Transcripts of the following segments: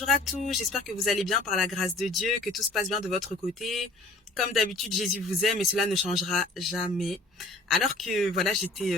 bonjour à tous, j'espère que vous allez bien par la grâce de Dieu, que tout se passe bien de votre côté. Comme d'habitude, Jésus vous aime et cela ne changera jamais. Alors que voilà, j'étais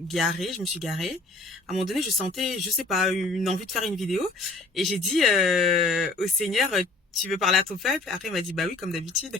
garée, je me suis garée. À un moment donné, je sentais, je sais pas, une envie de faire une vidéo et j'ai dit au Seigneur, tu veux parler à ton peuple? Après, il m'a dit, bah oui, comme d'habitude.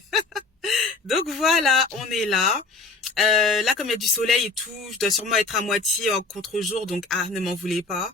Donc voilà, on est là. Là, comme il y a du soleil et tout, je dois sûrement être à moitié en contre-jour, donc ne m'en voulez pas.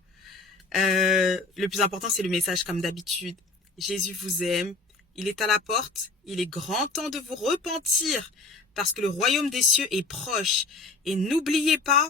Le plus important, c'est le message comme d'habitude. Jésus vous aime. Il est à la porte. Il est grand temps de vous repentir parce que le royaume des cieux est proche. Et n'oubliez pas,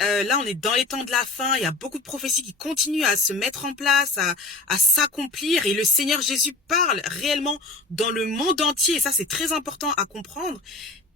là, on est dans les temps de la fin. Il y a beaucoup de prophéties qui continuent à se mettre en place, à s'accomplir. Et le Seigneur Jésus parle réellement dans le monde entier. Et ça, c'est très important à comprendre.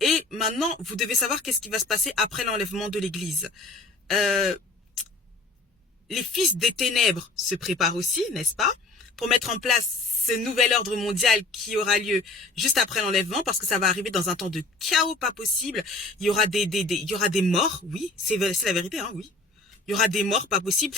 Et maintenant, vous devez savoir qu'est-ce qui va se passer après l'enlèvement de l'Église. Les fils des ténèbres se préparent aussi, n'est-ce pas, pour mettre en place ce nouvel ordre mondial qui aura lieu juste après l'enlèvement, parce que ça va arriver dans un temps de chaos pas possible. Il y aura il y aura des morts, oui, c'est la vérité, hein, oui. Il y aura des morts pas possibles.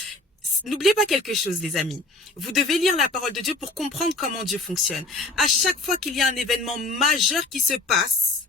N'oubliez pas quelque chose, les amis. Vous devez lire la parole de Dieu pour comprendre comment Dieu fonctionne. À chaque fois qu'il y a un événement majeur qui se passe,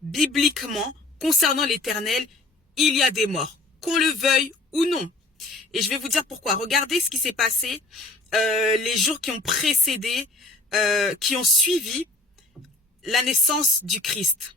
bibliquement, concernant l'Éternel, il y a des morts, qu'on le veuille ou non. Et je vais vous dire pourquoi. Regardez ce qui s'est passé les jours qui ont précédé, qui ont suivi la naissance du Christ.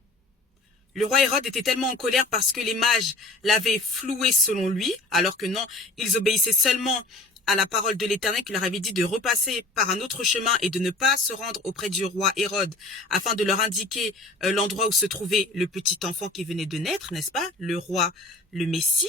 Le roi Hérode était tellement en colère parce que les mages l'avaient floué selon lui, alors que non, ils obéissaient seulement à la parole de l'Éternel qui leur avait dit de repasser par un autre chemin et de ne pas se rendre auprès du roi Hérode afin de leur indiquer l'endroit où se trouvait le petit enfant qui venait de naître, n'est-ce pas, le roi, le Messie.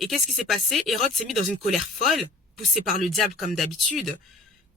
Et qu'est-ce qui s'est passé? Hérode s'est mis dans une colère folle, poussé par le diable comme d'habitude.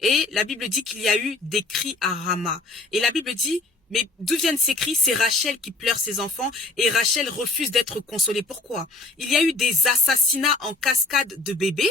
Et la Bible dit qu'il y a eu des cris à Rama. Et la Bible dit, mais d'où viennent ces cris? C'est Rachel qui pleure ses enfants et Rachel refuse d'être consolée. Pourquoi? Il y a eu des assassinats en cascade de bébés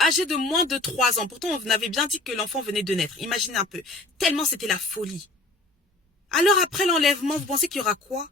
âgés de moins de 3 ans. Pourtant, on avait bien dit que l'enfant venait de naître. Imaginez un peu. Tellement c'était la folie. Alors après l'enlèvement, vous pensez qu'il y aura quoi?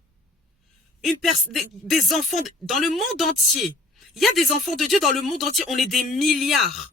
Des enfants dans le monde entier. Il y a des enfants de Dieu dans le monde entier. On est des milliards.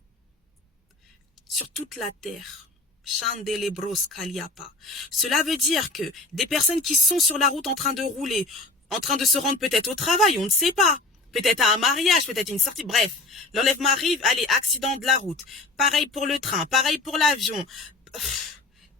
Sur toute la terre. Chandelebros Kaliapa. Cela veut dire que des personnes qui sont sur la route en train de rouler, en train de se rendre peut-être au travail, on ne sait pas. Peut-être à un mariage, peut-être une sortie. Bref, l'enlèvement arrive. Allez, accident de la route. Pareil pour le train, pareil pour l'avion.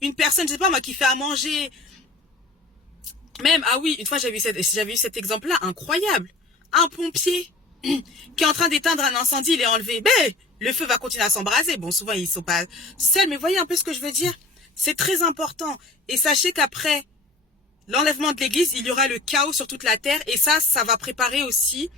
Une personne, je sais pas moi, qui fait à manger... Même, ah oui, une fois j'avais eu cet exemple-là, incroyable. Un pompier qui est en train d'éteindre un incendie, il est enlevé. Ben, le feu va continuer à s'embraser. Bon, souvent, ils sont pas seuls, mais voyez un peu ce que je veux dire. C'est très important. Et sachez qu'après l'enlèvement de l'église, il y aura le chaos sur toute la terre. Et ça va préparer aussi,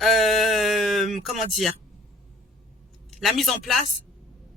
comment dire, la mise en place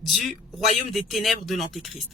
du royaume des ténèbres de l'Antéchrist.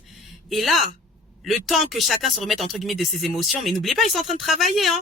Et là, le temps que chacun se remette entre guillemets de ses émotions, mais n'oubliez pas, ils sont en train de travailler, hein.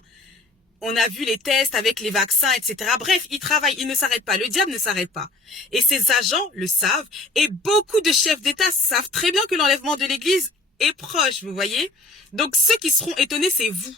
On a vu les tests avec les vaccins, etc. Bref, ils travaillent, ils ne s'arrêtent pas. Le diable ne s'arrête pas. Et ces agents le savent. Et beaucoup de chefs d'État savent très bien que l'enlèvement de l'Église est proche, vous voyez. Donc ceux qui seront étonnés, c'est vous.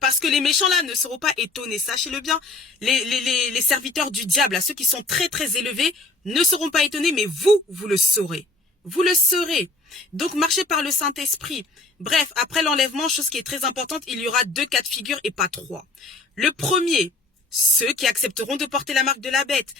Parce que les méchants là ne seront pas étonnés. Sachez-le bien. Les serviteurs du diable, là, ceux qui sont très très élevés, ne seront pas étonnés, mais vous le saurez. Vous le saurez. Donc, marchez par le Saint-Esprit. Bref, après l'enlèvement, chose qui est très importante, il y aura 2 cas de figure et pas 3. Le premier, ceux qui accepteront de porter la marque de la bête.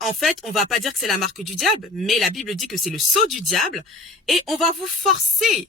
En fait, on va pas dire que c'est la marque du diable, mais la Bible dit que c'est le sceau du diable. Et on va vous forcer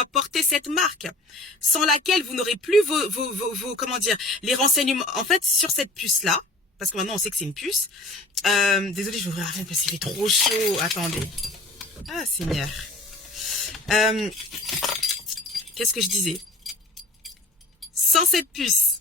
à porter cette marque, sans laquelle vous n'aurez plus comment dire, les renseignements. En fait, sur cette puce-là, parce que maintenant on sait que c'est une puce. Désolée, je vais ouvrir la fenêtre parce qu'il fait trop chaud. Attendez. Ah, Seigneur. Qu'est-ce que je disais? Sans cette puce,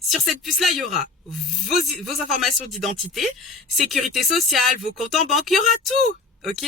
sur cette puce-là, il y aura vos informations d'identité, sécurité sociale, vos comptes en banque, il y aura tout. Ok?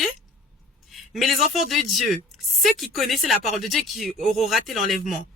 Mais les enfants de Dieu, ceux qui connaissaient la parole de Dieu et qui auront raté l'enlèvement,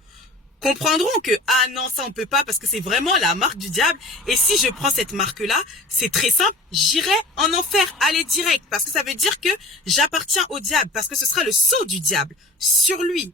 comprendront que, ah non, ça on peut pas parce que c'est vraiment la marque du diable. Et si je prends cette marque-là, c'est très simple, j'irai en enfer, aller direct. Parce que ça veut dire que j'appartiens au diable, parce que ce sera le sceau du diable sur lui.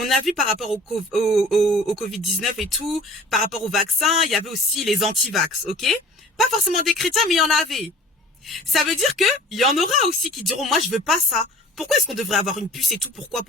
On a vu par rapport au Covid-19 et tout, par rapport au vaccin, il y avait aussi les anti-vax, ok? Pas forcément des chrétiens, mais il y en avait. Ça veut dire que il y en aura aussi qui diront, moi, je veux pas ça. Pourquoi est-ce qu'on devrait avoir une puce et tout? Pourquoi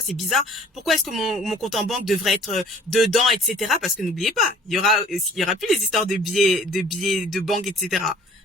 c'est bizarre? Pourquoi est-ce que mon compte en banque devrait être dedans, etc. Parce que n'oubliez pas, il y aura plus les histoires de billets de banque, etc.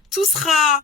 Tout sera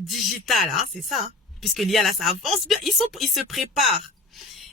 digital, hein, c'est ça. Hein. Puisque l'IA là, ça avance bien. Ils se préparent.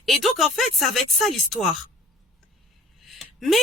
Et donc, en fait, ça va être ça l'histoire. Mais,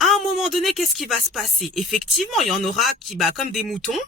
à un moment donné, qu'est-ce qui va se passer? Effectivement, il y en aura qui, comme des moutons,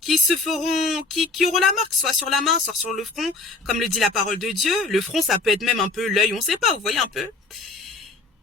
qui auront la marque, soit sur la main, soit sur le front, comme le dit la parole de Dieu. Le front, ça peut être même un peu l'œil, on sait pas, vous voyez un peu.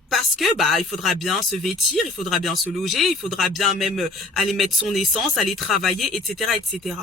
Parce que, il faudra bien se vêtir, il faudra bien se loger, il faudra bien même aller mettre son essence, aller travailler, etc., etc.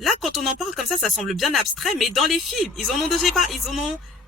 Là, quand on en parle comme ça semble bien abstrait, mais dans les films, ils en ont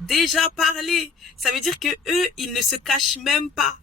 déjà parlé. Ça veut dire que eux, ils ne se cachent même pas.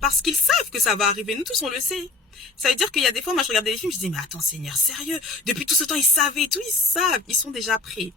Parce qu'ils savent que ça va arriver. Nous tous, on le sait. Ça veut dire qu'il y a des fois, moi, je regardais les films, je dis, mais attends, Seigneur, sérieux? Depuis tout ce temps, ils savaient tout, ils savent. Ils sont déjà prêts.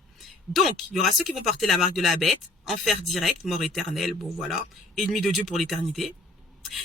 Donc, il y aura ceux qui vont porter la marque de la bête, enfer direct, mort éternelle, bon voilà, ennemi de Dieu pour l'éternité.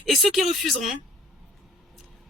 Et ceux qui refuseront,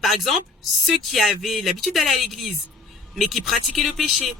par exemple, ceux qui avaient l'habitude d'aller à l'église, mais qui pratiquaient le péché,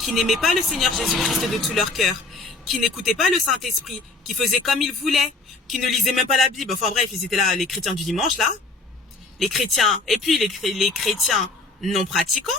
qui n'aimaient pas le Seigneur Jésus-Christ de tout leur cœur, qui n'écoutaient pas le Saint-Esprit, qui faisaient comme ils voulaient, qui ne lisaient même pas la Bible. Enfin bref, ils étaient là, les chrétiens du dimanche, là. Les chrétiens, et puis les chrétiens non pratiquants.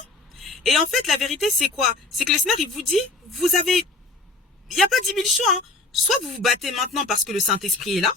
Et en fait, la vérité, c'est quoi? C'est que le Seigneur, il vous dit, il n'y a pas 10 000 choix, hein. Soit vous vous battez maintenant parce que le Saint-Esprit est là,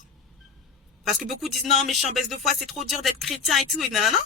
parce que beaucoup disent, non, mais je suis en baisse de foi, c'est trop dur d'être chrétien et tout, et nanana.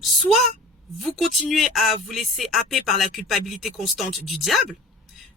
Soit vous continuez à vous laisser happer par la culpabilité constante du diable,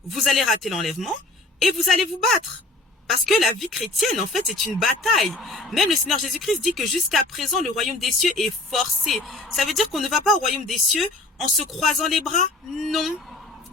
vous allez rater l'enlèvement et vous allez vous battre. Parce que la vie chrétienne, en fait, c'est une bataille. Même le Seigneur Jésus-Christ dit que jusqu'à présent, le royaume des cieux est forcé. Ça veut dire qu'on ne va pas au royaume des cieux en se croisant les bras? Non.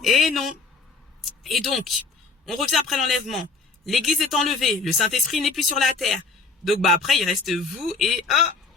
Et non. Et donc, on revient après l'enlèvement. L'église est enlevée. Le Saint-Esprit n'est plus sur la terre. Donc, après, il reste vous et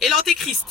l'Antéchrist.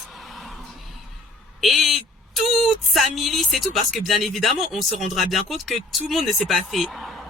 Et toute sa milice et tout, parce que bien évidemment, on se rendra bien compte que tout le monde ne s'est pas fait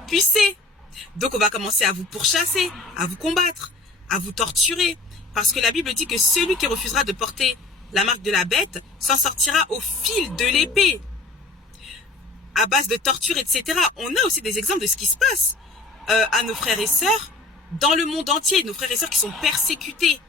pucer. Donc on va commencer à vous pourchasser, à vous combattre, à vous torturer. Parce que la Bible dit que celui qui refusera de porter la marque de la bête s'en sortira au fil de l'épée. À base de torture, etc. On a aussi des exemples de ce qui se passe à nos frères et sœurs dans le monde entier. Nos frères et sœurs qui sont persécutés.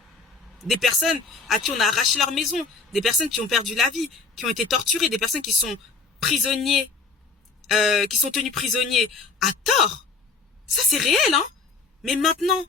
Des personnes à qui on a arraché leur maison, des personnes qui ont perdu la vie, qui ont été torturées, des personnes qui sont prisonniers, qui sont tenus prisonniers à tort. Ça c'est réel, hein. Mais maintenant,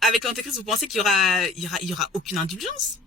avec l'Antéchrist, vous pensez qu'il y aura aucune indulgence?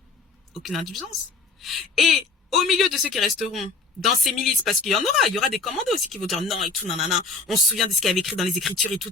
Aucune indulgence. Et au milieu de ceux qui resteront dans ces milices, parce qu'il y aura des commandos aussi qui vont dire non et tout, nanana, on se souvient de ce qu'il y avait écrit dans les Écritures et tout,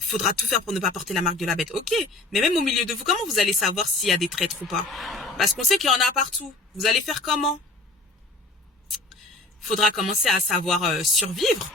faudra tout faire pour ne pas porter la marque de la bête. Ok, mais même au milieu de vous, comment vous allez savoir s'il y a des traîtres ou pas? Parce qu'on sait qu'il y en a partout. Vous allez faire comment? Faudra commencer à savoir survivre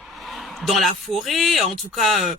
dans la forêt, en tout cas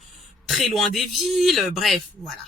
très loin des villes, bref, voilà.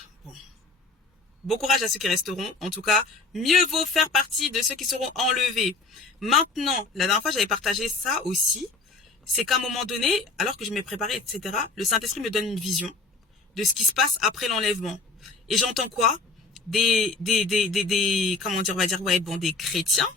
Bon courage à ceux qui resteront, en tout cas, mieux vaut faire partie de ceux qui seront enlevés. Maintenant, la dernière fois j'avais partagé ça aussi, c'est qu'à un moment donné, alors que je m'ai préparé, etc., le Saint-Esprit me donne une vision de ce qui se passe après l'enlèvement. Et j'entends quoi? Comment dire, on va dire, ouais, bon, des chrétiens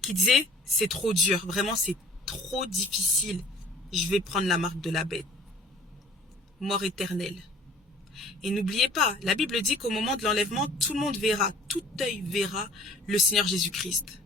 qui disaient, c'est trop dur, vraiment c'est trop difficile, je vais prendre la marque de la bête. Mort éternelle. Et n'oubliez pas, la Bible dit qu'au moment de l'enlèvement, tout le monde verra, tout œil verra le Seigneur Jésus-Christ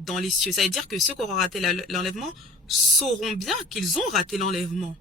dans les cieux. Ça veut dire que ceux qui auront raté l'enlèvement sauront bien qu'ils ont raté l'enlèvement.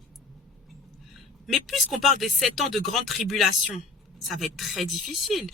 Mais puisqu'on parle des 7 ans de grande tribulation, ça va être très difficile.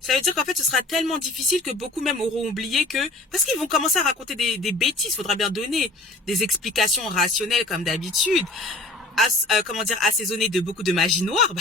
Ça veut dire qu'en fait, ce sera tellement difficile que beaucoup même auront oublié que... Parce qu'ils vont commencer à raconter des bêtises. Il faudra bien donner des explications rationnelles comme d'habitude. Assaisonnées de beaucoup de magie noire.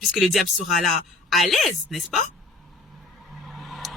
Puisque le diable sera là à l'aise, n'est-ce pas?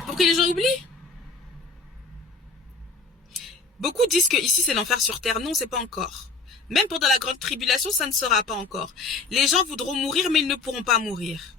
Pour que les gens oublient. Beaucoup disent que ici c'est l'enfer sur terre. Non, c'est pas encore. Même pendant la grande tribulation, ça ne sera pas encore. Les gens voudront mourir, mais ils ne pourront pas mourir.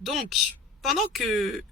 Donc, pendant que,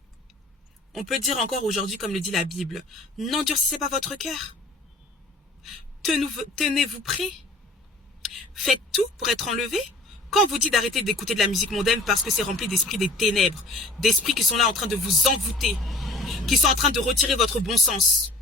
on peut dire encore aujourd'hui, comme le dit la Bible, n'endurcissez pas votre cœur. tenez-vous prêts. Faites tout pour être enlevés. Quand on vous dit d'arrêter d'écouter de la musique mondaine parce que c'est rempli d'esprits des ténèbres, d'esprits qui sont là en train de vous envoûter, qui sont en train de retirer votre bon sens.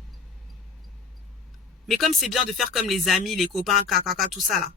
Mais comme c'est bien de faire comme les amis, les copains, tout ça là,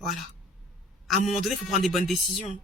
voilà. À un moment donné, il faut prendre des bonnes décisions.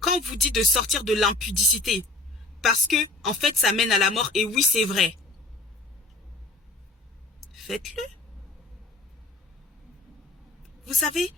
Quand on vous dit de sortir de l'impudicité, parce que, en fait, ça mène à la mort, et oui, c'est vrai. Faites-le. Vous savez,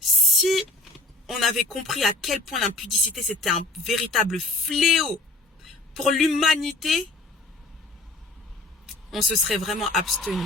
si on avait compris à quel point l'impudicité, c'était un véritable fléau pour l'humanité, on se serait vraiment abstenu.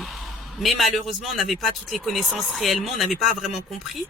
Mais malheureusement, on n'avait pas toutes les connaissances réellement, on n'avait pas vraiment compris.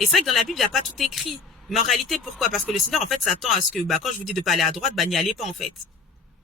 Et c'est vrai que dans la Bible, il n'y a pas tout écrit. Mais en réalité, pourquoi? Parce que le Seigneur, en fait, s'attend à ce que, quand je vous dis de ne pas aller à droite, n'y allez pas, en fait.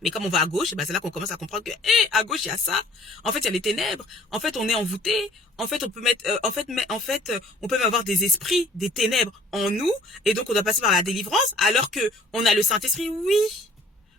Mais comme on va à gauche, c'est là qu'on commence à comprendre que, à gauche, il y a ça. En fait, il y a les ténèbres. En fait, on est envoûté. En fait, on peut mettre, on peut même avoir des esprits, des ténèbres en nous. Et donc, on doit passer par la délivrance, alors que on a le Saint-Esprit. Oui.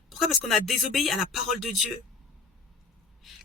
Pourquoi? Parce qu'on a désobéi à la parole de Dieu.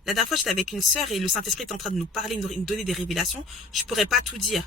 La dernière fois, j'étais avec une sœur et le Saint-Esprit était en train de nous parler, de nous donner des révélations. Je pourrais pas tout dire.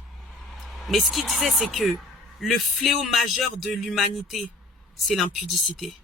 Mais ce qu'il disait, c'est que le fléau majeur de l'humanité, c'est l'impudicité.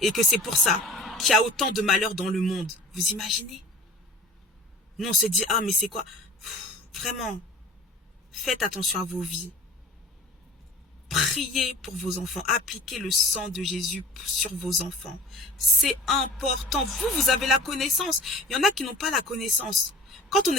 Et que c'est pour ça qu'il y a autant de malheurs dans le monde. Vous imaginez? Nous, on se dit, mais c'est quoi? Vraiment, faites attention à vos vies. Priez pour vos enfants. Appliquez le sang de Jésus sur vos enfants. C'est important. Vous avez la connaissance. Il y en a qui n'ont pas la connaissance. Quand on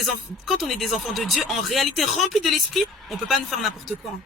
est des enfants de Dieu, en réalité, remplis de l'esprit, on ne peut pas nous faire n'importe quoi.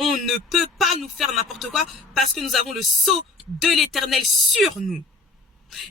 On ne peut pas nous faire n'importe quoi parce que nous avons le sceau de l'Éternel sur nous.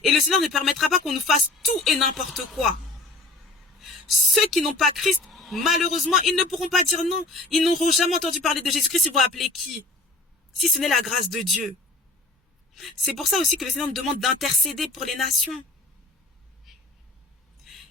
Et le Seigneur ne permettra pas qu'on nous fasse tout et n'importe quoi. Ceux qui n'ont pas Christ, malheureusement, ils ne pourront pas dire non. Ils n'auront jamais entendu parler de Jésus-Christ. Ils vont appeler qui? Si ce n'est la grâce de Dieu. C'est pour ça aussi que le Seigneur nous demande d'intercéder pour les nations.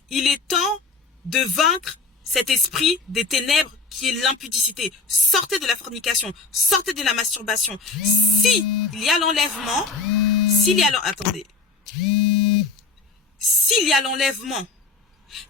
Il est temps de vaincre cet esprit des ténèbres qui est l'impudicité. Sortez de la fornication, sortez de la masturbation. S'il y a l'enlèvement, s'il y a l'enlèvement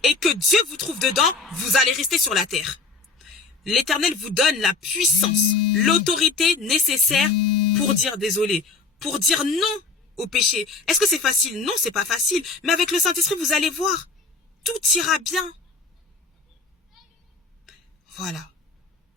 et que Dieu vous trouve dedans, vous allez rester sur la terre. L'Éternel vous donne la puissance, l'autorité nécessaire pour dire désolé, pour dire non au péché. Est-ce que c'est facile? Non, c'est pas facile. Mais avec le Saint-Esprit, vous allez voir, tout ira bien. Voilà.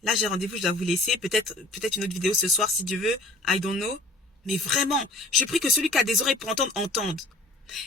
Là, j'ai rendez-vous, je dois vous laisser. Peut-être une autre vidéo ce soir, si Dieu veut. I don't know. Mais vraiment, je prie que celui qui a des oreilles pour entendre, entende.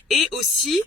Et aussi,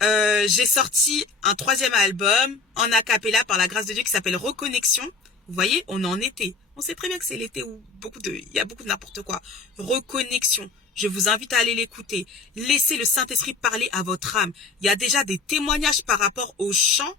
j'ai sorti un 3e album en a cappella par la grâce de Dieu qui s'appelle Reconnexion. Vous voyez, on est en été. On sait très bien que c'est l'été où il y a beaucoup de n'importe quoi. Reconnexion. Je vous invite à aller l'écouter. Laissez le Saint-Esprit parler à votre âme. Il y a déjà des témoignages par rapport au chant.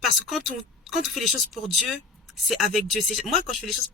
Parce que quand on fait les choses pour Dieu, c'est avec Dieu. Moi, quand je fais les choses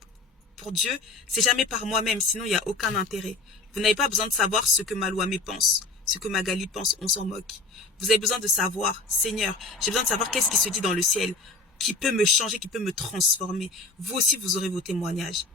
pour Dieu, c'est jamais par moi-même. Sinon, il n'y a aucun intérêt. Vous n'avez pas besoin de savoir ce que Malouamé pense, ce que Magali pense. On s'en moque. Vous avez besoin de savoir, Seigneur, j'ai besoin de savoir qu'est-ce qui se dit dans le ciel, qui peut me changer, qui peut me transformer. Vous aussi, vous aurez vos témoignages.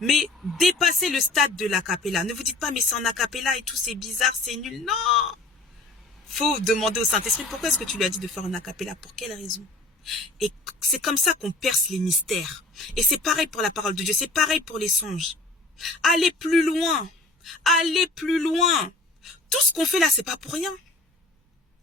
Mais dépassez le stade de l'acapella. Ne vous dites pas, mais c'est en acapella et tout, c'est bizarre, c'est nul. Non! Faut demander au Saint-Esprit, pourquoi est-ce que tu lui as dit de faire un acapella? Pour quelle raison? Et c'est comme ça qu'on perce les mystères. Et c'est pareil pour la parole de Dieu, c'est pareil pour les songes. Allez plus loin. Allez plus loin. Tout ce qu'on fait là, c'est pas pour rien.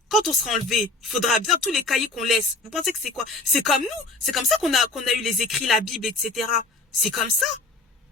Quand on sera enlevé, il faudra bien tous les cahiers qu'on laisse. Vous pensez que c'est quoi? C'est comme nous. C'est comme ça qu'on a eu les écrits, la Bible, etc. C'est comme ça.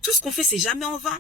Tout ce qu'on fait, c'est jamais en vain.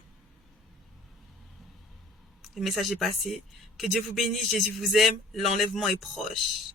Le message est passé. Que Dieu vous bénisse, Jésus vous aime. L'enlèvement est proche.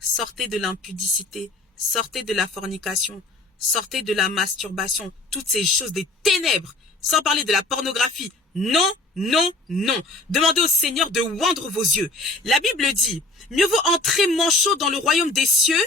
Sortez de l'impudicité. Sortez de la fornication. Sortez de la masturbation. Toutes ces choses des ténèbres. Sans parler de la pornographie. Non, non, non. Demandez au Seigneur de oindre vos yeux. La Bible dit, mieux vaut entrer manchot dans le royaume des cieux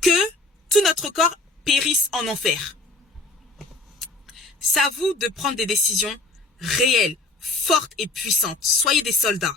que tout notre corps périsse en enfer. C'est à vous de prendre des décisions réelles, fortes et puissantes. Soyez des soldats.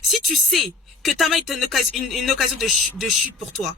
Si tu sais que ta main est une occasion de chute pour toi,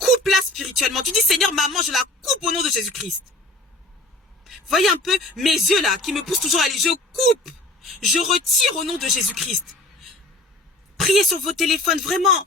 coupe-la spirituellement. Tu dis, Seigneur, maman, je la coupe au nom de Jésus-Christ. Voyez un peu mes yeux là, qui me poussent toujours à aller. Je coupe. Je retire au nom de Jésus-Christ. Priez sur vos téléphones, vraiment.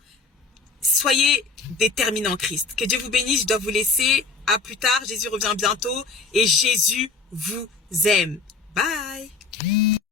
soyez déterminés en Christ. Que Dieu vous bénisse, je dois vous laisser. À plus tard, Jésus revient bientôt et Jésus vous aime. Bye.